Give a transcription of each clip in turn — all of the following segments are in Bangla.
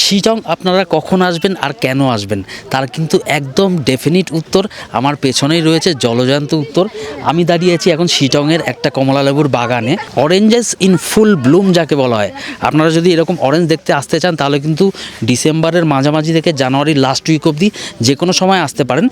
শিটং আপনারা কখন আসবেন আর কেন আসবেন তার কিন্তু একদম ডেফিনিট উত্তর আমার পেছনেই রয়েছে, জলজান্ত উত্তর। আমি দাঁড়িয়ে আছি এখন শিটংয়ের একটা কমলালেবুর বাগানে, অরেঞ্জেস ইন ফুল ব্লুম যাকে বলা হয়। আপনারা যদি এরকম অরেঞ্জ দেখতে আসতে চান তাহলে কিন্তু ডিসেম্বরের মাঝামাঝি থেকে জানুয়ারির লাস্ট উইক অবধি যে কোনো সময় আসতে পারেন।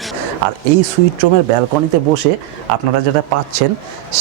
আর এই সুইট রুমের ব্যালকনিতে বসে আপনারা যেটা পাচ্ছেন,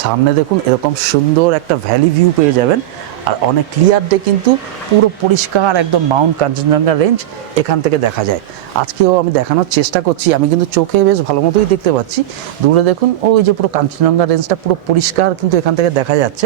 সামনে দেখুন এরকম সুন্দর একটা ভ্যালি ভিউ পেয়ে যাবেন। আর অনেক ক্লিয়ার ডে কিন্তু পুরো পরিষ্কার একদম মাউন্ট কাঞ্চনজঙ্ঘা রেঞ্জ এখান থেকে দেখা যায়। আজকেও আমি দেখানোর চেষ্টা করছি, আমি কিন্তু চোখে বেশ ভালো মতোই দেখতে পাচ্ছি। দূরে দেখুন ওই যে পুরো কাঞ্চনজঙ্ঘা রেঞ্জটা পুরো পরিষ্কার কিন্তু এখান থেকে দেখা যাচ্ছে।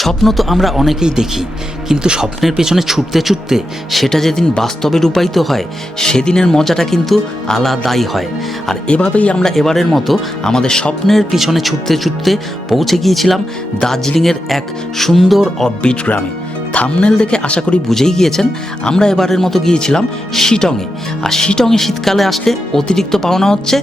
স্বপ্ন তো আমরা অনেকেই দেখি, কিন্তু স্বপ্নের পেছনে ছুটতে ছুটতে সেটা যেদিন বাস্তবে রূপায়িত হয় সেদিনের মজাটা কিন্তু আলাদাই হয়। আর এভাবেই আমরা এবারের মতো আমাদের স্বপ্নের পিছনে ছুটতে ছুটতে পৌঁছে গিয়েছিলাম দার্জিলিংয়ের এক সুন্দর অফবিট গ্রামে। থাম্বনেল দেখে আশা করি বুঝেই গিয়েছেন আমরা এবারের মতো গিয়েছিলাম শিটংয়ে। আর শিটংয়ে শীতকালে আসলে অতিরিক্ত পাওনা হচ্ছে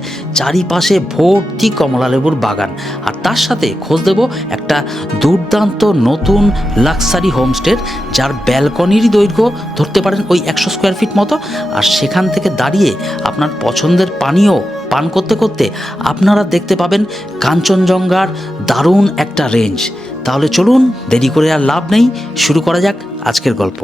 চারিপাশে ভর্তি কমলালেবুর বাগান, আর তার সাথে খোঁজ দেব একটা দুর্দান্ত নতুন লাক্সারি হোমস্টের, যার ব্যালকনিরই দৈর্ঘ্য ধরতে পারেন ওই 100 স্কোয়ার ফিট মতো। আর সেখান থেকে দাঁড়িয়ে আপনার পছন্দের পানীয় পান করতে করতে আপনারা দেখতে পাবেন কাঞ্চনজঙ্ঘার দারুণ একটা রেঞ্জ। তাহলে চলুন, দেরি করে আর লাভ নেই, শুরু করা যাক আজকের গল্প।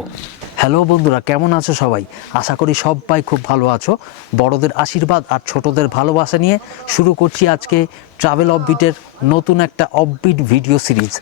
হ্যালো বন্ধুরা, কেমন আছো সবাই? আশা করি সবাই খুব ভালো আছো। বড়দের আশীর্বাদ আর ছোটদের ভালোবাসা নিয়ে শুরু করছি আজকে ট্রাভেল অফবিটের নতুন একটা অফবিট ভিডিও সিরিজ।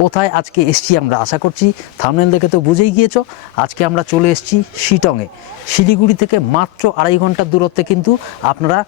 কোথায় আজকে এসছি আমরা আশা করছি থাম্বনেল দেখে তো বুঝেই গিয়েছো। আজকে আমরা চলে এসছি শিটংয়ে। শিলিগুড়ি থেকে মাত্র 2.5 ঘন্টার দূরত্বে কিন্তু আপনারা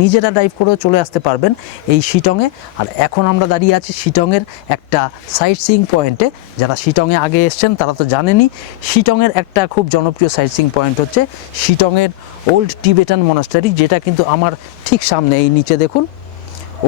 নিজেরা ড্রাইভ করেও চলে আসতে পারবেন এই শিটংয়ে। আর এখন আমরা দাঁড়িয়ে আছি শিটংয়ের একটা সাইট সিইং পয়েন্টে। যারা শিটংয়ে আগে এসছেন তারা তো জানেনই, শিটংয়ের একটা খুব জনপ্রিয় সাইট সিইং পয়েন্ট হচ্ছে শিটংয়ের ওল্ড টিবেটান মনাস্টারি, যেটা কিন্তু আমার ঠিক সামনে এই নিচে দেখুন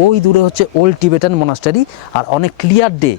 ওই দূরে হচ্ছে ওল্ড টিবেটান মনাস্টারি। আর অনেক ক্লিয়ার ডে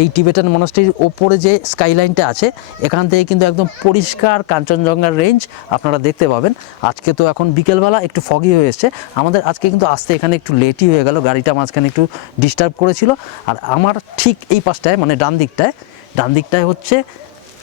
এই টিবেটান মনাস্টারির ওপরে যে স্কাইলাইনটা আছে এখান থেকে কিন্তু একদম পরিষ্কার কাঞ্চনজঙ্ঘার রেঞ্জ আপনারা দেখতে পাবেন। আজকে তো এখন বিকেলবেলা একটু ফগি হয়ে এসছে, আমাদের আজকে কিন্তু আসতে এখানে একটু লেটই হয়ে গেল, গাড়িটা মাঝখানে একটু ডিস্টার্ব করেছিল। আর আমার ঠিক এই পাশটায় মানে ডান দিকটায় হচ্ছে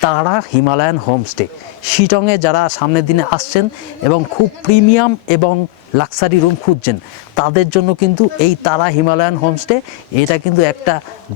তারা হিমালয়ান হোমস্টে। শিটংয়ে যারা সামনের দিনে আসছেন এবং খুব প্রিমিয়াম এবং লাক্সারি রুম খুঁজছেন তাদের জন্য কিন্তু এই তারা হিমালয়ান হোমস্টে এটা কিন্তু একটা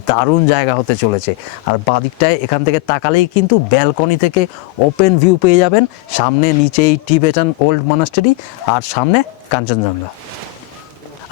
দারুণ জায়গা হতে চলেছে। আর বাদিকটায় এখান থেকে তাকালেই কিন্তু ব্যালকনি থেকে ওপেন ভিউ পেয়ে যাবেন, সামনে নিচে এই টিবেটান ওল্ড মনাস্টারি আর সামনে কাঞ্চনজঙ্ঘা।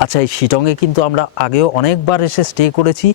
আচ্ছা, এই শিটংয়ে কিন্তু আমরা আগেও অনেকবার এসে স্টে করেছি,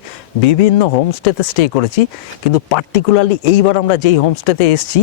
বিভিন্ন হোমস্টেতে স্টে করেছি, কিন্তু পার্টিকুলারলি এইবার আমরা যেই হোমস্টেতে এসেছি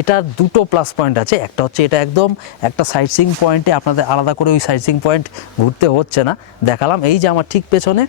এটার দুটো প্লাস পয়েন্ট আছে। একটা হচ্ছে এটা একদম একটা সাইট সিইং পয়েন্টে, আপনাদের আলাদা করে ওই সাইট সিইং পয়েন্ট ঘুরতে হচ্ছে না। দেখালাম এই যে আমার ঠিক পেছনে,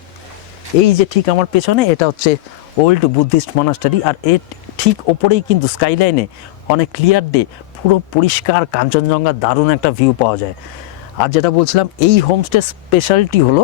আমার পেছনে এটা হচ্ছে ওল্ড বুদ্ধিস্ট মনাস্টারি। আর এর ঠিক ওপরেই কিন্তু স্কাইলাইনে অনেক ক্লিয়ার ডে পুরো পরিষ্কার কাঞ্চনজঙ্ঘার দারুণ একটা ভিউ পাওয়া যায়। আর যেটা বলছিলাম, এই হোমস্টে স্পেশালিটি হলো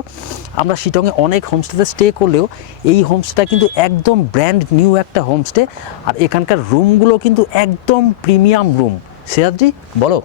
আমরা শিটংয়ে অনেক হোমস্টেতে স্টে করলেও এই হোমস্টেটা কিন্তু একদম ব্র্যান্ড নিউ একটা হোমস্টে। আর এখানকার রুমগুলো কিন্তু একদম প্রিমিয়াম রুম। শ্রেয়াদি বলো।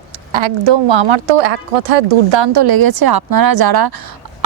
একদম, আমার তো এক কথায় দুর্দান্ত লেগেছে। আপনারা যারা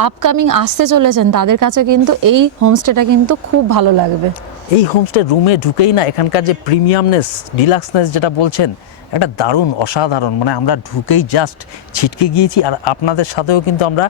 আপকামিং আসতে চলেছেন তাদের কাছে কিন্তু এই হোমস্টেটা কিন্তু খুব ভালো লাগবে। এই হোমস্টে রুমে ঢুকেই না এখানকার যে প্রিমিয়ামনেস, ডিলাক্সনেস যেটা বলছেন, একটা দারুণ অসাধারণ, মানে আমরা ঢুকেই জাস্ট ছিটকে গিয়েছি। আর আপনাদের সাথেও কিন্তু আমরা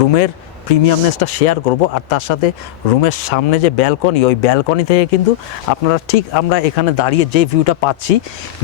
রুমের প্রিমিয়ামনেসটা শেয়ার করব। আর তার সাথে রুমের সামনে যে ব্যালকনি, ওই ব্যালকনি থেকে কিন্তু আপনারা ঠিক আমরা এখানে দাঁড়িয়ে যে ভিউটা পাচ্ছি,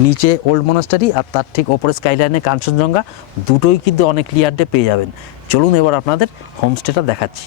নিচে ওল্ড মনাস্টারি আর তার ঠিক ওপরে স্কাইলাইনে কাঞ্চনজঙ্ঘা, দুটোই কিন্তু অনেক ক্লিয়ার ডে পেয়ে যাবেন। চলুন এবার আপনাদের হোমস্টেটা দেখাচ্ছি।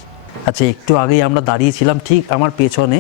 আচ্ছা, একটু আগেই আমরা দাঁড়িয়েছিলাম ঠিক আমার পেছনে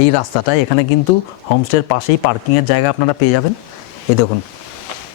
এই রাস্তাটায়, এখানে কিন্তু হোমস্টের পাশেই পার্কিংয়ের জায়গা আপনারা পেয়ে যাবেন। এই দেখুন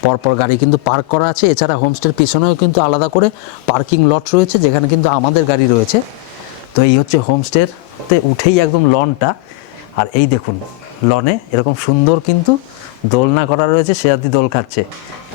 পরপর গাড়ি কিন্তু পার্ক করা আছে। এছাড়া হোমস্টের পেছনেও কিন্তু আলাদা করে পার্কিং লট রয়েছে, যেখানে কিন্তু আমাদের গাড়ি রয়েছে। তো এই হচ্ছে হোমস্টেতে উঠেই একদম লনটা। আর এই দেখুন লনে এরকম সুন্দর কিন্তু দোলনা করা রয়েছে, শ্রেয়াদি দোল খাচ্ছে।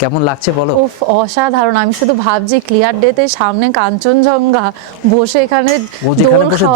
কেমন লাগছে বলো? উফ, অসাধারণ। আমি শুধু ভাবছি ক্লিয়ার ডেতে সামনে কাঞ্চনজঙ্ঘা, বসে এখানে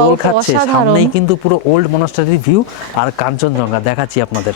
দোল খাচ্ছে, সামনেই কিন্তু পুরো ওল্ড মনাস্টারির ভিউ আর কাঞ্চনজঙ্ঘা দেখাচ্ছি আপনাদের।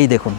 এই দেখুন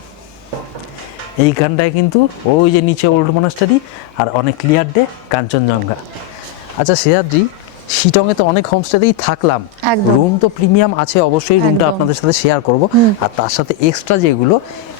এইখানটায় কিন্তু ওই যে নিচে ওল্ড মনাস্টারি আর অনেক ক্লিয়ার ডে কাঞ্চনজঙ্ঘা। আচ্ছা শ্রেয়াদি, শিটংয়ে তো অনেক হোমস্টেতেই থাকলাম, একদম। রুম তো প্রিমিয়াম আছে অবশ্যই, রুমটা একদম। আপনাদের সাথে শেয়ার করব। আর তার সাথে এক্সট্রা যেগুলো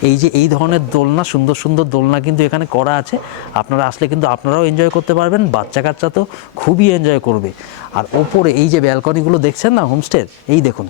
এই যে এই ধরনের দোলনা, সুন্দর সুন্দর দোলনা কিন্তু এখানে করা আছে। আপনারা আসলে কিন্তু আপনারাও এনজয় করতে পারবেন, বাচ্চা কাচ্চা তো খুবই এনজয় করবে। আর ওপরে এই যে ব্যালকনিগুলো দেখছেন না হোমস্টের, এই দেখুন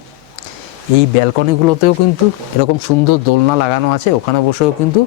এই ব্যালকনিগুলোতেও কিন্তু এরকম সুন্দর দোলনা লাগানো আছে, ওখানে বসেও কিন্তু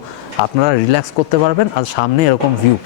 আপনারা রিল্যাক্স করতে পারবেন। আর সামনে এরকম ভিউ,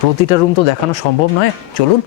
প্রতিটা রুম তো দেখানো সম্ভব নয়, চলুন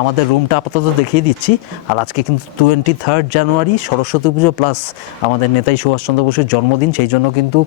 আমাদের রুমটা আপাতত দেখিয়ে দিচ্ছি। আর আজকে কিন্তু 23 জানুয়ারি, সরস্বতী পুজো প্লাস আমাদের নেতাজি সুভাষচন্দ্র বসুর জন্মদিন, সেই জন্য কিন্তু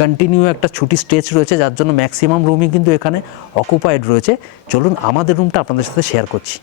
কন্টিনিউ একটা ছুটি স্টেজ রয়েছে, যার জন্য ম্যাক্সিমাম রুমই কিন্তু এখানে অকুপাইড রয়েছে। চলুন আমাদের রুমটা আপনাদের সাথে শেয়ার করছি।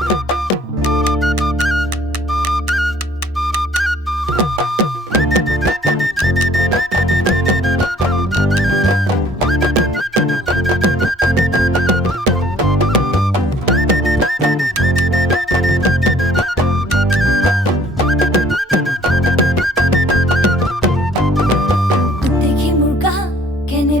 देखी मुर्गा केने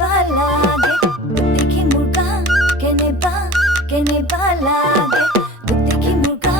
बा लागे देखी मुर्गा केने बा लागे देखी मुर्गा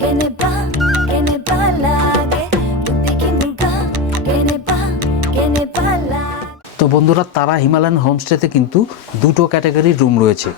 केने बा लागे देखी मुर्गा केने बा लागे। তো বন্ধুরা, তারা হিমালয়ান হোমস্টেতে কিন্তু দুটো ক্যাটাগরির রুম রয়েছে,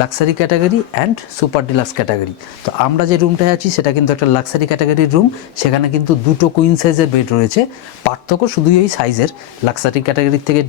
luxury category and super deluxe category. তো আমরা যে রুমটায় আছি সেটা কিন্তু একটা লাক্সারি ক্যাটাগরির রুম, সেখানে কিন্তু দুটো কুইন সাইজের বেড রয়েছে। পার্থক্য শুধুই ওই সাইজের, লাক্সারি ক্যাটাগরির থেকে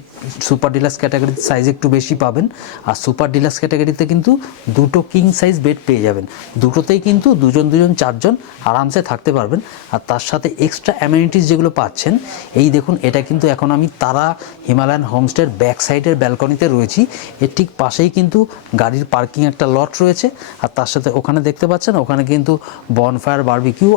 সুপার ডিলাক্স ক্যাটাগরির সাইজ একটু বেশি পাবেন, আর সুপার ডিলাক্স ক্যাটাগরিতে কিন্তু দুটো কিং সাইজ বেড পেয়ে যাবেন। দুটোতেই কিন্তু দুজন চারজন আরামসে থাকতে পারবেন। আর তার সাথে এক্সট্রা অ্যামেনিটিস যেগুলো পাচ্ছেন, এই দেখুন, এটা কিন্তু এখন আমি তারা হিমালয়ান হোমস্টের ব্যাক সাইডের ব্যালকনিতে রয়েছি। এর ঠিক পাশেই কিন্তু গাড়ির পার্কিং একটা লট রয়েছে, আর তার সাথে ওখানে দেখতে পাচ্ছেন ওখানে কিন্তু বনফায়ার বারবিকিউ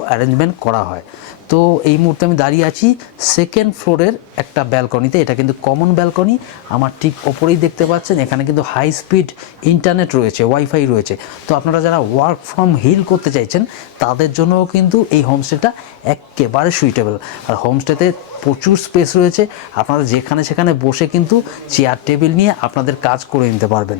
অ্যারেঞ্জমেন্ট করা হয়। তো এই মুহূর্তে আমি দাঁড়িয়ে আছি সেকেন্ড ফ্লোরের একটা ব্যালকনিতে, এটা কিন্তু কমন ব্যালকনি। আমার ঠিক ওপরেই দেখতে পাচ্ছেন এখানে কিন্তু হাই স্পিড ইন্টারনেট রয়েছে, ওয়াইফাই রয়েছে। তো আপনারা যারা ওয়ার্ক ফ্রম হিল করতে চাইছেন তাদের জন্যও কিন্তু এই হোমস্টেটা একেবারে সুইটেবল। আর হোমস্টেতে প্রচুর স্পেস রয়েছে, আপনারা যেখানে সেখানে বসে কিন্তু চেয়ার টেবিল নিয়ে আপনাদের কাজ করে নিতে পারবেন।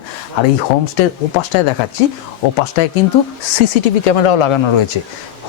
আর এই হোমস্টের ওপাশটায় দেখাচ্ছি, ওপাশটায় কিন্তু সিসিটিভি ক্যামেরাও লাগানো রয়েছে।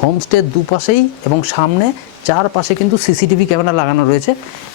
হোমস্টের দুপাশেই এবং সামনে চারপাশে কিন্তু সিসিটিভি ক্যামেরা লাগানো রয়েছে।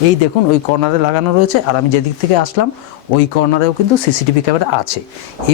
এই দেখুন ওই কর্নারে লাগানো রয়েছে, আর আমি যেদিক থেকে আসলাম ওই কর্নারেও কিন্তু সিসিটিভি ক্যামেরা আছে।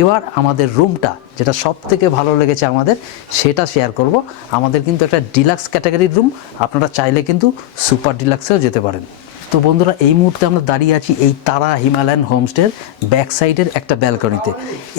এবার আমাদের রুমটা যেটা সব থেকে ভালো লেগেছে আমাদের, সেটা শেয়ার করব। আমাদের কিন্তু একটা ডিলাক্স ক্যাটাগরির রুম, আপনারা চাইলে কিন্তু সুপার ডিলাক্সেও যেতে পারেন। তো বন্ধুরা, এই মুহূর্তে আমরা দাঁড়িয়ে আছি এই তারা হিমালয়ান হোমস্টের ব্যাক সাইডের একটা ব্যালকনিতে।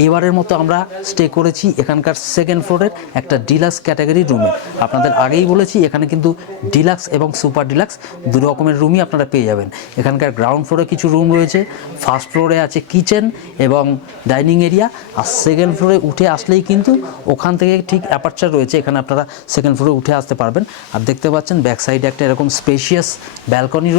এবারের মতো আমরা স্টে করেছি এখানকার সেকেন্ড ফ্লোরের একটা ডিলাক্স ক্যাটাগরির রুমে। আপনাদের আগেই বলেছি এখানে কিন্তু ডিলাক্স এবং সুপার ডিলাক্স দু রকমের রুমই আপনারা পেয়ে যাবেন। এখানকার গ্রাউন্ড ফ্লোরে কিছু রুম রয়েছে, ফার্স্ট ফ্লোরে আছে কিচেন এবং ডাইনিং এরিয়া, আর সেকেন্ড ফ্লোরে উঠে আসলেই কিন্তু ওখান থেকে ঠিক অ্যাপারচার রয়েছে, এখানে আপনারা সেকেন্ড ফ্লোরে উঠে আসতে পারবেন। আর দেখতে পাচ্ছেন ব্যাক সাইডে একটা এরকম স্পেশিয়াস ব্যালকনি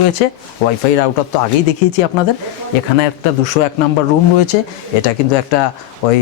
রয়েছে। ওয়াইফাই রাউটার তো আগেই দেখিয়েছি আপনাদের। এখানে একটা 201 নম্বর রুম রয়েছে, এটা কিন্তু একটা ওই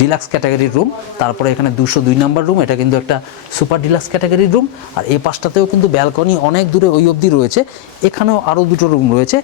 ডিলাক্স ক্যাটাগরির রুম। তারপরে এখানে 202 নম্বর রুম, এটা কিন্তু একটা সুপার ডিলাক্স ক্যাটাগরির রুম। আর এই পাশটাতেও কিন্তু ব্যালকনি অনেক দূরে ওই অবধি রয়েছে, এখানেও আরও দুটো রুম রয়েছে।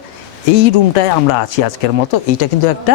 এই রুমটায় আমরা আছি আজকের মতো, এইটা কিন্তু একটা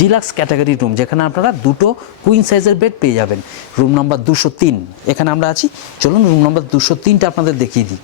ডিলাক্স ক্যাটাগরির রুম, যেখানে আপনারা দুটো কুইন সাইজের বেড পেয়ে যাবেন। রুম নাম্বার 203 এখানে আমরা আছি। চলুন রুম নাম্বার 203টা আপনাদের দেখিয়ে দিই।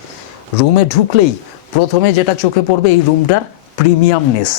রুমে ঢুকলেই প্রথমে যেটা চোখে পড়বে এই রুমটার প্রিমিয়ামনেস।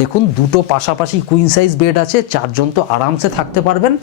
দেখুন দুটো পাশাপাশি কুইন সাইজ বেড আছে, চারজন তো আরামসে থাকতে পারবেন।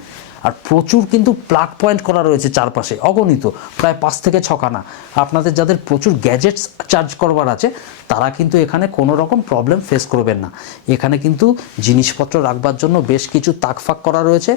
আর প্রচুর কিন্তু প্লাগ পয়েন্ট করা রয়েছে চারপাশে, অগণিত, প্রায় 5 থেকে 6 খানা। আপনাদের যাদের প্রচুর গ্যাজেটস চার্জ করবার আছে তারা কিন্তু এখানে কোনো রকম প্রবলেম ফেস করবেন না। এখানে কিন্তু জিনিসপত্র রাখবার জন্য বেশ কিছু তাকফাক করা রয়েছে।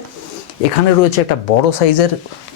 এখানে রয়েছে একটা বড় সাইজের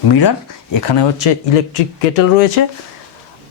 মিরার, এখানে হচ্ছে ইলেকট্রিক কেটেল রয়েছে।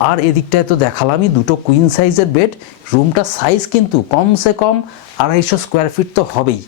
আর এদিকটায় তো দেখালামই দুটো কুইন সাইজের বেড। রুমটার সাইজ কিন্তু কমসে কম 250 স্কোয়ার ফিট তো হবেই।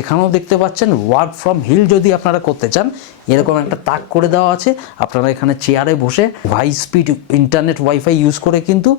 এখানেও দেখতে পাচ্ছেন ওয়ার্ক ফ্রম হিল যদি আপনারা করতে চান এরকম একটা তাক করে দেওয়া আছে। আপনারা এখানে চেয়ারে বসে high speed internet wifi use করে কিন্তু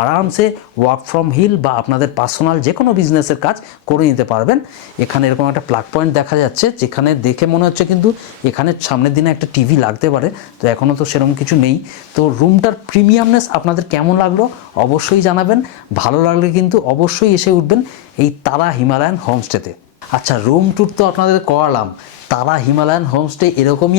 আরামসে ওয়ার্ক ফ্রম হিল বা আপনাদের পার্সোনাল যে কোনো বিজনেসের কাজ করে নিতে পারবেন। এখানে এরকম একটা প্লাগ পয়েন্ট দেখা যাচ্ছে, যেখানে দেখে মনে হচ্ছে কিন্তু এখানে সামনের দিনে একটা টিভি লাগতে পারে, তো এখনও তো সেরকম কিছু নেই। তো রুমটার প্রিমিয়ামনেস আপনাদের কেমন লাগলো অবশ্যই জানাবেন। ভালো লাগলে কিন্তু অবশ্যই এসে উঠবেন এই তারা হিমালয়ান হোমস্টেতে। আচ্ছা, রুম ট্যুর তো আপনাদের করালাম। তারা হিমালয়ান হোমস্টে এরকমই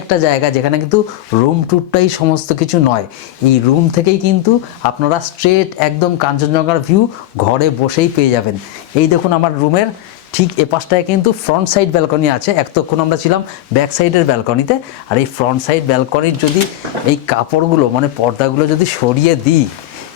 একটা জায়গা যেখানে কিন্তু রুম ট্যুরটাই সমস্ত কিছু নয়। এই রুম থেকেই কিন্তু আপনারা স্ট্রেট একদম কাঞ্চনজঙ্ঘার ভিউ ঘরে বসেই পেয়ে যাবেন। এই দেখুন আমার রুমের ঠিক এ পাশটায় কিন্তু ফ্রন্ট সাইড ব্যালকনি আছে। এতক্ষণ আমরা ছিলাম ব্যাক সাইডের ব্যালকনিতে, আর এই ফ্রন্ট সাইড ব্যালকনির যদি এই কাপড়গুলো মানে পর্দাগুলো যদি সরিয়ে দিই,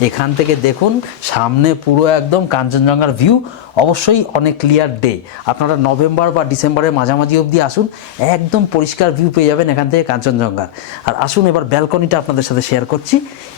এখান থেকে দেখুন সামনে পুরো একদম কাঞ্চনজঙ্ঘার ভিউ। অবশ্যই অনেক ক্লিয়ার ডে, আপনারা নভেম্বর বা ডিসেম্বরের মাঝামাঝি অবধি আসুন, একদম পরিষ্কার ভিউ পেয়ে যাবেন এখান থেকে কাঞ্চনজঙ্ঘার। আর আসুন এবার ব্যালকনিটা আপনাদের সাথে শেয়ার করছি।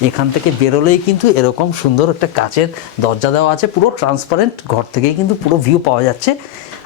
এখান থেকে বেরোলেই কিন্তু এরকম সুন্দর একটা কাচের দরজা দেওয়া আছে, পুরো ট্রান্সপারেন্ট, ঘর থেকেই কিন্তু পুরো ভিউ পাওয়া যাচ্ছে।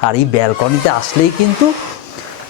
আর এই ব্যালকনিতে আসলেই কিন্তু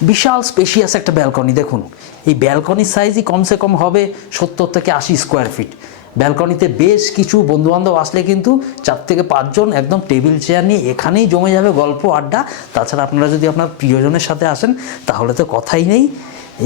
বিশাল স্পেশিয়াস একটা ব্যালকনি। দেখুন এই ব্যালকনির সাইজই কমসে কম হবে 70 থেকে 80 স্কোয়ার ফিট। ব্যালকনিতে বেশ কিছু বন্ধুবান্ধব আসলে কিন্তু 4 থেকে 5 জন একদম টেবিল চেয়ার নিয়ে এখানেই জমে যাবে গল্প আড্ডা। তাছাড়া আপনারা যদি আপনার প্রিয়জনের সাথে আসেন তাহলে তো কথাই নেই,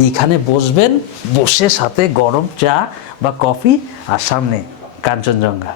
এইখানে বসবেন, বসে সাথে গরম চা বা কফি আর সামনে কাঞ্চনজঙ্ঘা।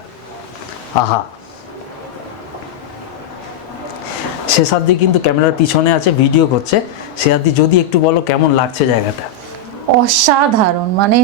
আহা, শেষাদ্রি কিন্তু ক্যামেরার পিছনে আছে, ভিডিও করছে। শেষাদ্রি যদি একটু বলো কেমন লাগছে জায়গাটা? অসাধারণ, মানে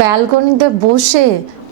ব্যালকনিতে বসে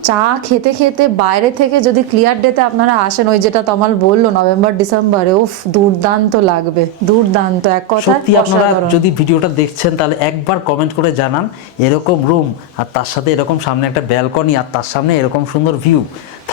চা খেতে খেতে বাইরে থেকে যদি ক্লিয়ার ডেতে আপনারা আসেন, ওই যেটা তমাল বললো নভেম্বর ডিসেম্বরে, উফ দুর্দান্ত লাগবে, দুর্দান্ত এক কথা। সত্যি আপনারা যদি ভিডিওটা দেখছেন তাহলে একবার কমেন্ট করে জানান এরকম রুম আর তার সাথে এরকম সামনে একটা ব্যালকনি আর তার সামনে এরকম সুন্দর ভিউ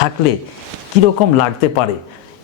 থাকলে কীরকম লাগতে পারে।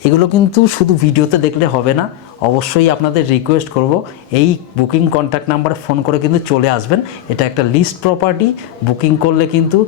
এগুলো কিন্তু শুধু ভিডিওতে দেখলে হবে না, অবশ্যই আপনাদের রিকোয়েস্ট করব এই বুকিং কন্ট্যাক্ট নাম্বারে ফোন করে কিন্তু চলে আসবেন। এটা একটা লিস্ট প্রপার্টি, বুকিং করলে কিন্তু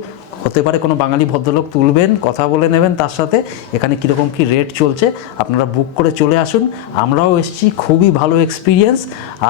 হতে পারে কোনো বাঙালি ভদ্রলোক তুলবেন, কথা বলে নেবেন তার সাথে, এখানে কীরকম কী রেট চলছে আপনারা বুক করে চলে আসুন। আমরাও এসেছি, খুবই ভালো এক্সপিরিয়েন্স।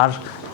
আর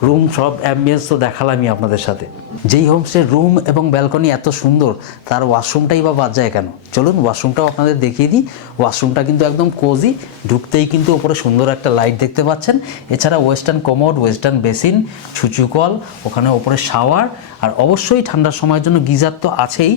রুম সব অ্যাম্বিয়েন্স তো দেখালামই আপনাদের সাথে। যেই হোমস্টের রুম এবং ব্যালকনি এত সুন্দর, তার ওয়াশরুমটাই বা বাদ যায় কেন? চলুন ওয়াশরুমটাও আপনাদের দেখিয়ে দিই। ওয়াশরুমটা কিন্তু একদম কোজি, ঢুকতেই কিন্তু ওপরে সুন্দর একটা লাইট দেখতে পাচ্ছেন। এছাড়া ওয়েস্টার্ন কমোড, ওয়েস্টার্ন বেসিন, ছুঁচুকল, ওখানে ওপরে শাওয়ার, আর অবশ্যই ঠান্ডার সময়ের জন্য গিজার তো আছেই।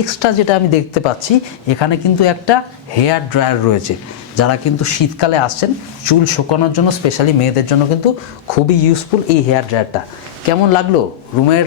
এক্সট্রা যেটা আমি দেখতে পাচ্ছি এখানে কিন্তু একটা হেয়ার ড্রায়ার রয়েছে। যারা কিন্তু শীতকালে আসছেন চুল শুকানোর জন্য, স্পেশালি মেয়েদের জন্য কিন্তু খুবই ইউজফুল এই হেয়ার ড্রায়ারটা। কেমন লাগলো রুমের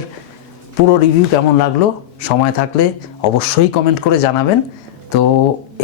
পুরো রিভিউ, কেমন লাগলো সময় থাকলে অবশ্যই কমেন্ট করে জানাবেন। তো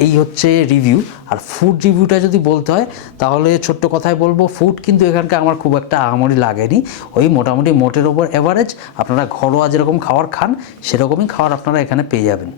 এই হচ্ছে রিভিউ। আর ফুড রিভিউটা যদি বলতে হয় তাহলে ছোট্ট কথায় বলবো, ফুড কিন্তু এখানকার আমার খুব একটা আহামরি লাগেনি। ওই মোটামুটি মোটের ওপর অ্যাভারেজ। আপনারা ঘরোয়া যেরকম খাবার খান সেরকমই খাবার আপনারা এখানে পেয়ে যাবেন।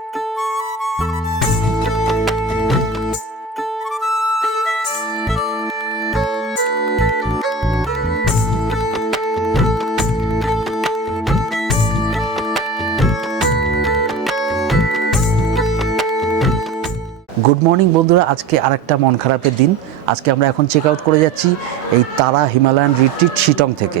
গুড মর্নিং বন্ধুরা, আজকে আরেকটা মন খারাপের দিন। আজকে আমরা এখন চেক আউট করে যাচ্ছি এই তারা হিমালয়ান রিট্রিট শিটং থেকে।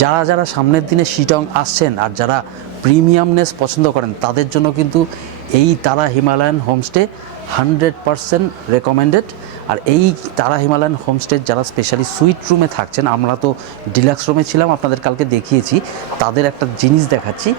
যারা যারা সামনের দিনে শিটং আসছেন আর যারা প্রিমিয়ামনেস পছন্দ করেন তাদের জন্য কিন্তু এই তারা হিমালয়ান হোমস্টে 100% রেকমেন্ডেড। আর এই তারা হিমালয়ান হোমস্টে যারা স্পেশালি সুইট রুমে থাকছেন, আমরা তো ডিলাক্স রুমে ছিলাম, আপনাদের কালকে দেখিয়েছি, তাদের একটা জিনিস দেখাচ্ছি।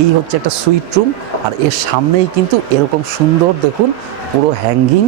এই হচ্ছে একটা সুইট রুম, আর এর সামনেই কিন্তু এরকম সুন্দর দেখুন পুরো হ্যাঙ্গিং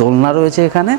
দোলনা রয়েছে এখানে।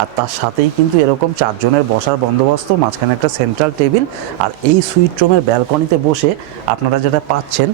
আর তার সাথেই কিন্তু এরকম 4 জনের বসার বন্দোবস্ত, মাঝখানে একটা সেন্ট্রাল টেবিল। আর এই সুইট রুমের ব্যালকনিতে বসে আপনারা যেটা পাচ্ছেন,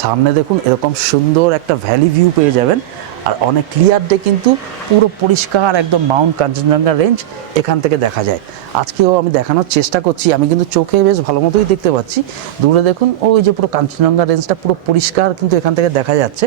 সামনে দেখুন এরকম সুন্দর একটা ভ্যালি ভিউ পেয়ে যাবেন। আর অনেক ক্লিয়ার ডে কিন্তু পুরো পরিষ্কার একদম মাউন্ট কাঞ্চনজঙ্ঘা রেঞ্জ এখান থেকে দেখা যায়। আজকেও আমি দেখানোর চেষ্টা করছি, আমি কিন্তু চোখে বেশ ভালো মতোই দেখতে পাচ্ছি। দূরে দেখুন ওই যে পুরো কাঞ্চনজঙ্ঘা রেঞ্জটা পুরো পরিষ্কার কিন্তু এখান থেকে দেখা যাচ্ছে।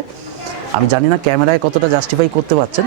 আমি জানি না ক্যামেরায় কতটা জাস্টিফাই করতে পারছেন,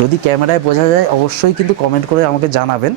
যদি ক্যামেরায় বোঝা যায় অবশ্যই কিন্তু কমেন্ট করে আমাকে জানাবেন।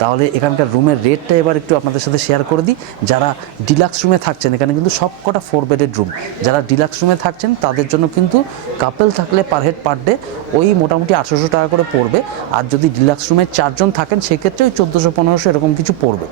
তাহলে এখানকার রুমের রেটটা এবার একটু আপনাদের সাথে শেয়ার করে দিই। যারা ডিলাক্স রুমে থাকছেন, এখানে কিন্তু সব কটা 4 বেডেড রুম, যারা ডিলাক্স রুমে থাকছেন তাদের জন্য কিন্তু কাপল থাকলে পার হেড পার ডে ওই মোটামুটি 800 টাকা করে পড়বে। আর যদি ডিলাক্স রুমে 4 জন থাকেন সেক্ষেত্রে ওই 1400-1500 এরকম কিছু পড়বে।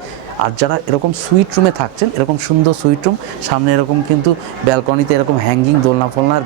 আর যারা এরকম সুইট রুমে থাকছেন, এরকম সুন্দর সুইট রুম, সামনে এরকম কিন্তু ব্যালকনিতে এরকম হ্যাঙ্গিং দোলনা ফোলনার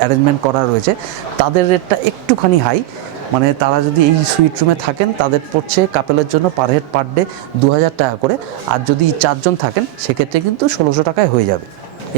অ্যারেঞ্জমেন্ট করা রয়েছে, তাদের রেটটা একটুখানি হাই। মানে তারা যদি এই সুইট রুমে থাকেন তাদের পড়ছে কাপেলের জন্য পার হেড পার ডে 2000 টাকা করে। আর যদি 4 জন থাকেন সেক্ষেত্রে কিন্তু 1600 টাকায় হয়ে যাবে।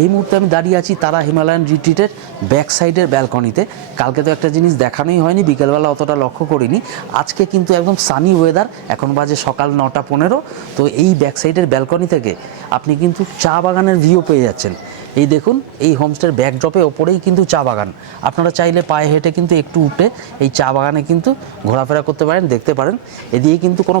এই মুহূর্তে আমি দাঁড়িয়ে আছি তারা হিমালয়ান রিট্রিটের ব্যাক সাইডের ব্যালকনিতে। কালকে তো একটা জিনিস দেখানোই হয়নি, বিকেলবেলা অতটা লক্ষ্য করিনি। আজকে কিন্তু একদম সানি ওয়েদার, এখন বাজে সকাল 9:15। তো এই ব্যাক সাইডের ব্যালকনি থেকে আপনি কিন্তু চা বাগানের ভিউ পেয়ে যাচ্ছেন। এই দেখুন, এই হোমস্টের ব্যাকড্রপে ওপরেই কিন্তু চা বাগান। আপনারা চাইলে পায়ে হেঁটে কিন্তু একটু উঠে এই চা বাগানে কিন্তু ঘোরাফেরা করতে পারেন, দেখতে পারেন। এদিকে কিন্তু কোনো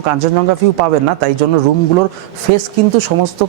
কাঞ্চনজঙ্ঘা ভিউ পাবেন না, তাই জন্য রুমগুলোর ফেস কিন্তু সমস্ত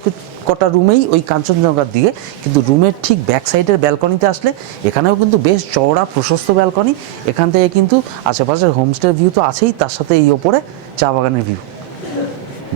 কটা রুমেই ওই কাঞ্চনজঙ্ঘার দিকে। কিন্তু রুমের ঠিক ব্যাক সাইডের ব্যালকনিতে আসলে এখানেও কিন্তু বেশ চওড়া প্রশস্ত ব্যালকনি। এখান থেকে কিন্তু আশেপাশের হোমস্টের ভিউ তো আছেই, তার সাথে এই ওপরে চা বাগানের ভিউ।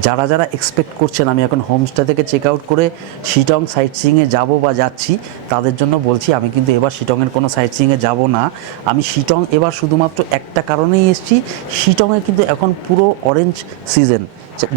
যারা যারা এক্সপেক্ট করছেন আমি এখন হোমস্টে থেকে চেক আউট করে শিটং সাইট সিইংয়ে যাবো বা যাচ্ছি, তাদের জন্য বলছি আমি কিন্তু এবার শিটংয়ের কোনো সাইট সিইংয়ে যাবো না। আমি শিটং এবার শুধুমাত্র একটা কারণেই এসেছি, শিটংয়ে কিন্তু এখন পুরো অরেঞ্জ সিজন।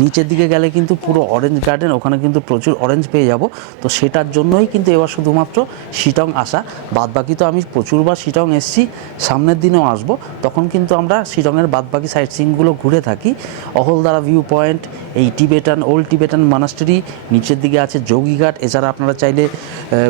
নিচের দিকে গেলে কিন্তু পুরো অরেঞ্জ গার্ডেন, ওখানে কিন্তু প্রচুর অরেঞ্জ পেয়ে যাব। তো সেটার জন্যই কিন্তু এবার শুধুমাত্র শিটং আসা। বাদবাকি তো আমি প্রচুরবার শিটং এসেছি, সামনের দিনেও আসবো, তখন কিন্তু আমরা শিটংয়ের বাদবাকি সাইট সিইংগুলো ঘুরে থাকি। অহলদারা ভিউ পয়েন্ট, এই ওল্ড টিবেটান মনাস্টারি, নিচের দিকে আছে যোগীঘাট। এছাড়া আপনারা চাইলে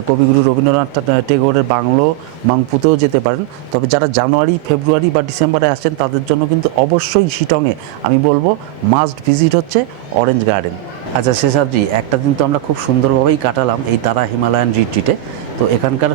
কবিগুরু রবীন্দ্রনাথ টেগোরের বাংলো মাংপুতেও যেতে পারেন। তবে যারা জানুয়ারি, ফেব্রুয়ারি বা ডিসেম্বরে আসছেন তাদের জন্য কিন্তু অবশ্যই শিটংয়ে আমি বলবো মাস্ট ভিজিট হচ্ছে অরেঞ্জ গার্ডেন। আচ্ছা শেষাদ্রি, একটা দিন তো আমরা খুব সুন্দরভাবেই কাটালাম এই তারা হিমালয়ান রিট্রিটে। তো এখানকার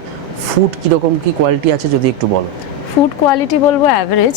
ফুড কীরকম কী কোয়ালিটি আছে যদি একটু বলো। ফুড কোয়ালিটি বলবো অ্যাভারেজ।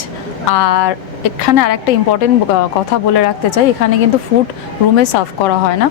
আর এখানে আর একটা ইম্পর্টেন্ট কথা বলে রাখতে চাই, এখানে কিন্তু ফুড রুমে সার্ভ করা হয় না,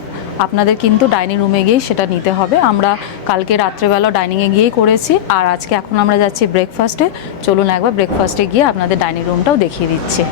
আপনাদের কিন্তু ডাইনিং রুমে গিয়েই সেটা নিতে হবে। আমরা কালকে রাত্রেবেলা ডাইনিংয়ে গিয়েই করেছি, আর আজকে এখন আমরা যাচ্ছি ব্রেকফাস্টে। চলুন একবার ব্রেকফাস্টে গিয়ে আপনাদের ডাইনিং রুমটাও দেখিয়ে দিচ্ছি।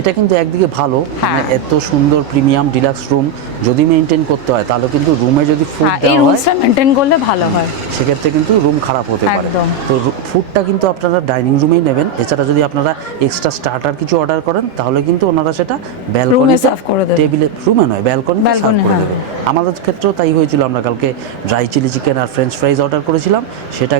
এটা কিন্তু একদিকে ভালো, হ্যাঁ। মানে এত সুন্দর প্রিমিয়াম ডিলাক্স রুম যদি মেনটেন করতে হয় তাহলে কিন্তু রুমে যদি ফুড এই দেওয়া হয় রুলসটা মেনটেন করলে ভালো হয়, সেক্ষেত্রে কিন্তু রুম খারাপ হতে পারে। একদম। তো ফুডটা কিন্তু আপনারা ডাইনিং রুমেই নেবেন। এছাড়া যদি আপনারা এক্সট্রা স্টার্টার কিছু অর্ডার করেন তাহলে কিন্তু ওনারা সেটা ব্যালকনিতে serve করে দেবে। টেবিলে, রুমে নয় ব্যালকনিতে সার্ভ Balcony, করে হ্যাঁ। দেবে। আমাদের ক্ষেত্রেও তাই হয়েছিল, আমরা কালকে ড্রাই চিলি চিকেন আর ফ্রেঞ্চ ফ্রাইজ অর্ডার করেছিলাম, সেটা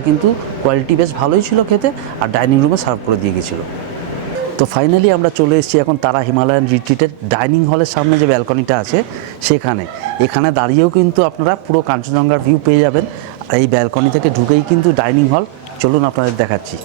কিন্তু কোয়ালিটি বেশ ভালোই ছিল খেতে, আর ডাইনিং রুমে সার্ভ করে দিয়ে গেছিলো। তো ফাইনালি আমরা চলে এসেছি এখন তারা হিমালয়ান রিট্রিটের ডাইনিং হলের সামনে যে ব্যালকনিটা আছে সেখানে। এখানে দাঁড়িয়েও কিন্তু আপনারা পুরো কাঞ্চনজঙ্ঘার ভিউ পেয়ে যাবেন। আর এই ব্যালকনি থেকে ঢুকেই কিন্তু ডাইনিং হল, চলুন আপনাদের দেখাচ্ছি।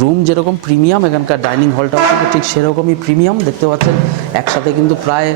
রুম যেরকম প্রিমিয়াম, এখানকার ডাইনিং হলটাও কিন্তু ঠিক সেরকমই প্রিমিয়াম। দেখতে পাচ্ছেন একসাথে কিন্তু প্রায়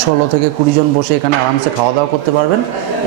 16 থেকে 20 জন বসে এখানে আরামসে খাওয়া দাওয়া করতে পারবেন।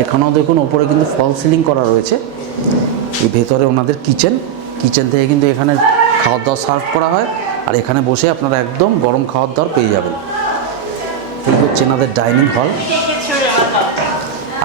এখানেও দেখুন ওপরে কিন্তু ফল সিলিং করা রয়েছে। এই ভেতরে ওনাদের কিচেন থেকে কিন্তু এখানে খাওয়ার দাওয়া সার্ভ করা হয়, আর এখানে বসে আপনারা একদম গরম খাওয়ার দাওয়ার পেয়ে যাবেন। এই হচ্ছে এনাদের ডাইনিং হল।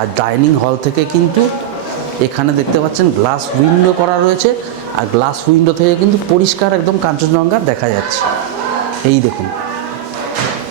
আর ডাইনিং হল থেকে কিন্তু এখানে দেখতে পাচ্ছেন গ্লাস উইন্ডো করা রয়েছে, আর গ্লাস উইন্ডো থেকে কিন্তু পরিষ্কার একদম কাঞ্চনজঙ্ঘা দেখা যাচ্ছে। এই দেখুন,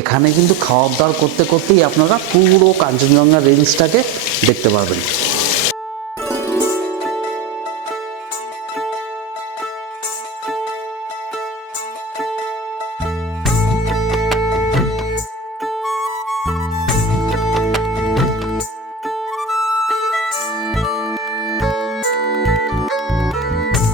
এখানে কিন্তু খাওয়ার দাওয়ার করতে করতেই আপনারা পুরো কাঞ্চনজঙ্ঘা রেঞ্জটাকে দেখতে পারবেন।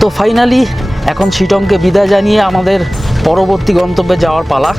তো ফাইনালি এখন শিটংকে বিদায় জানিয়ে আমাদের পরবর্তী গন্তব্যে যাওয়ার পালা।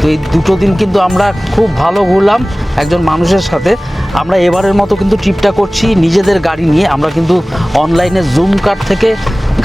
তো এই দুটো দিন কিন্তু আমরা খুব ভালো ঘুরলাম একজন মানুষের সাথে। আমরা এবারের মতো কিন্তু ট্রিপটা করছি নিজেদের গাড়ি নিয়ে। আমরা কিন্তু অনলাইনে জুম কার্ড থেকে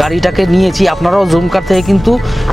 গাড়িটাকে নিয়েছি, আপনারাও জুম কার্ড থেকে কিন্তু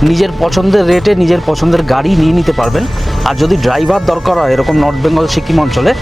নিজের পছন্দের রেটে নিজের পছন্দের গাড়ি নিয়ে নিতে পারবেন। আর যদি ড্রাইভার দরকার হয় এরকম নর্থ বেঙ্গল সিকিম অঞ্চলে,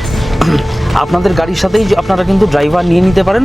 আপনাদের গাড়ির সাথেই আপনারা কিন্তু ড্রাইভার নিয়ে নিতে পারেন।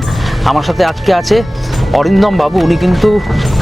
আমার সাথে আজকে আছে অরিন্দম বাবু, উনি কিন্তু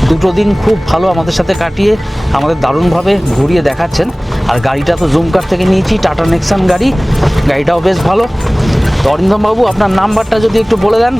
দুটো দিন খুব ভালো আমাদের সাথে কাটিয়ে আমাদের দারুণভাবে ঘুরিয়ে দেখাচ্ছেন। আর গাড়িটা তো জুম কার থেকে নিয়েছি, টাটা নেক্সন গাড়ি, গাড়িটাও বেশ ভালো। তো অরিন্দম বাবু আপনার নাম্বারটা যদি একটু বলে দেন।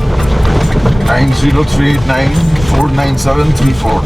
9038949734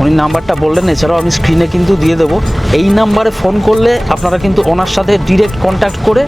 উনি নাম্বারটা বললেন, এছাড়াও আমি স্ক্রিনে কিন্তু দিয়ে দেবো। এই নাম্বারে ফোন করলে আপনারা কিন্তু ওনার সাথে ডিরেক্ট কন্ট্যাক্ট করে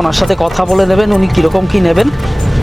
ওনার সাথে কথা বলে নেবেন উনি কীরকম কী নেবেন।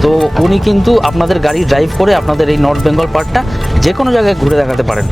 তো উনি কিন্তু আপনাদের গাড়ি ড্রাইভ করে আপনাদের এই নর্থ বেঙ্গল পার্কটা যে কোনো জায়গায় ঘুরে দেখাতে পারেন।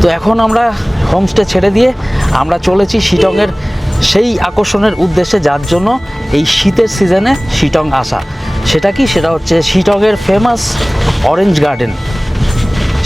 তো এখন আমরা হোমস্টে ছেড়ে দিয়ে আমরা চলেছি শিটংয়ের সেই আকর্ষণের উদ্দেশ্যে, যার জন্য এই শীতের সিজনে শিটং আসা। সেটা কি? সেটা হচ্ছে শিটংয়ের ফেমাস অরেঞ্জ গার্ডেন।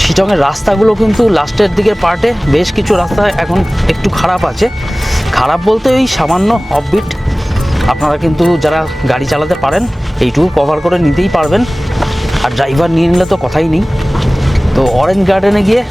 শিটংয়ের রাস্তাগুলো কিন্তু লাস্টের দিকের পার্টে বেশ কিছু রাস্তা এখন একটু খারাপ আছে। খারাপ বলতে ওই সামান্য অফবিট। আপনারা কিন্তু যারা গাড়ি চালাতে পারেন এইটুকু কভার করে নিতেই পারবেন, আর ড্রাইভার নিয়ে নিলে তো কথাই নেই। তো অরেঞ্জ গার্ডেনে গিয়ে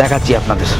দেখাচ্ছি আপনাদের।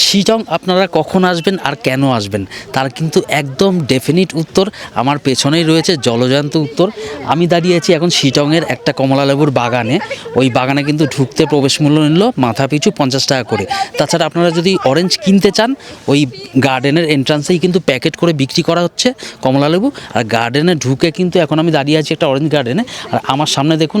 শিটং আপনারা কখন আসবেন আর কেন আসবেন তার কিন্তু একদম ডেফিনিট উত্তর আমার পেছনেই রয়েছে, জলজান্ত উত্তর। আমি দাঁড়িয়ে আছি এখন শিটংয়ের একটা কমলালেবুর বাগানে। ওই বাগানে কিন্তু ঢুকতে প্রবেশ মূল্য নিল মাথা পিছু 50 টাকা করে। তাছাড়া আপনারা যদি অরেঞ্জ কিনতে চান ওই গার্ডেনের এন্ট্রান্সেই কিন্তু প্যাকেট করে বিক্রি করা হচ্ছে কমলালেবু। আর গার্ডেনে ঢুকে কিন্তু এখন আমি দাঁড়িয়ে আছি একটা অরেঞ্জ গার্ডেনে, আর আমার সামনে দেখুন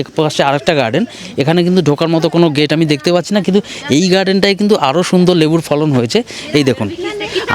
এক পাশে আরেকটা গার্ডেন। এখানে কিন্তু ঢোকার মতো কোনো গেট আমি দেখতে পাচ্ছি না, কিন্তু এই গার্ডেনটায় কিন্তু আরও সুন্দর লেবুর ফলন হয়েছে। এই দেখুন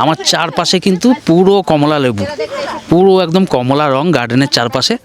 আমার চারপাশে কিন্তু পুরো কমলা লেবু, পুরো একদম কমলা রং গার্ডেনের চারপাশে,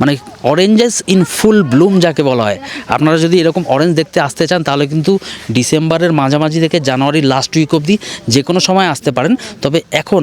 মানে অরেঞ্জেস ইন ফুল ব্লুম যাকে বলা হয়। আপনারা যদি এরকম অরেঞ্জ দেখতে আসতে চান তাহলে কিন্তু ডিসেম্বরের মাঝামাঝি থেকে জানুয়ারির লাস্ট উইক অবধি যে কোনো সময় আসতে পারেন। তবে এখন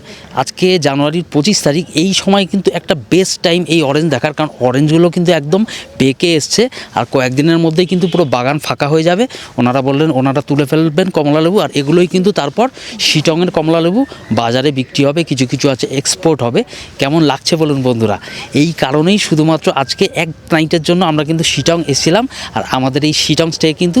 আজকে জানুয়ারির 25 তারিখ, এই সময় কিন্তু একটা বেস্ট টাইম এই অরেঞ্জ দেখার, কারণ অরেঞ্জগুলো কিন্তু একদম পেকে এসছে আর কয়েকদিনের মধ্যেই কিন্তু পুরো বাগান ফাঁকা হয়ে যাবে। ওনারা বললেন ওনারা তুলে ফেলবেন কমলালেবু, আর এগুলোই কিন্তু তারপর শিটংয়ের কমলালেবু বাজারে বিক্রি হবে, কিছু কিছু আছে এক্সপোর্ট হবে। কেমন লাগছে বলুন বন্ধুরা? এই কারণেই শুধুমাত্র আজকে এক নাইটের জন্য আমরা কিন্তু শিটং এসেছিলাম, আর আমাদের এই শিটং স্টে কিন্তু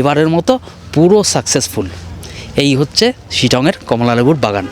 এবারের মতো পুরো সাকসেসফুল। এই হচ্ছে শিটংয়ের কমলালেবুর বাগান।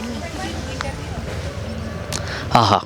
আহা,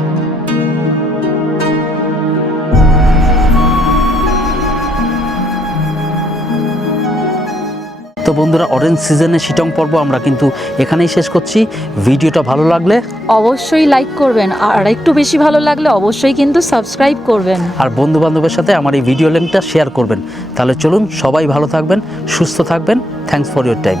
তো বন্ধুরা অরেঞ্জ সিজনে শিটং পর্ব আমরা কিন্তু এখানেই শেষ করছি। ভিডিওটা ভালো লাগলে অবশ্যই লাইক করবেন, আর একটু বেশি ভালো লাগলে অবশ্যই কিন্তু সাবস্ক্রাইব করবেন, আর বন্ধু বান্ধবের সাথে আমার এই ভিডিও লিঙ্কটা শেয়ার করবেন। তাহলে চলুন, সবাই ভালো থাকবেন, সুস্থ থাকবেন। Thanks for your time.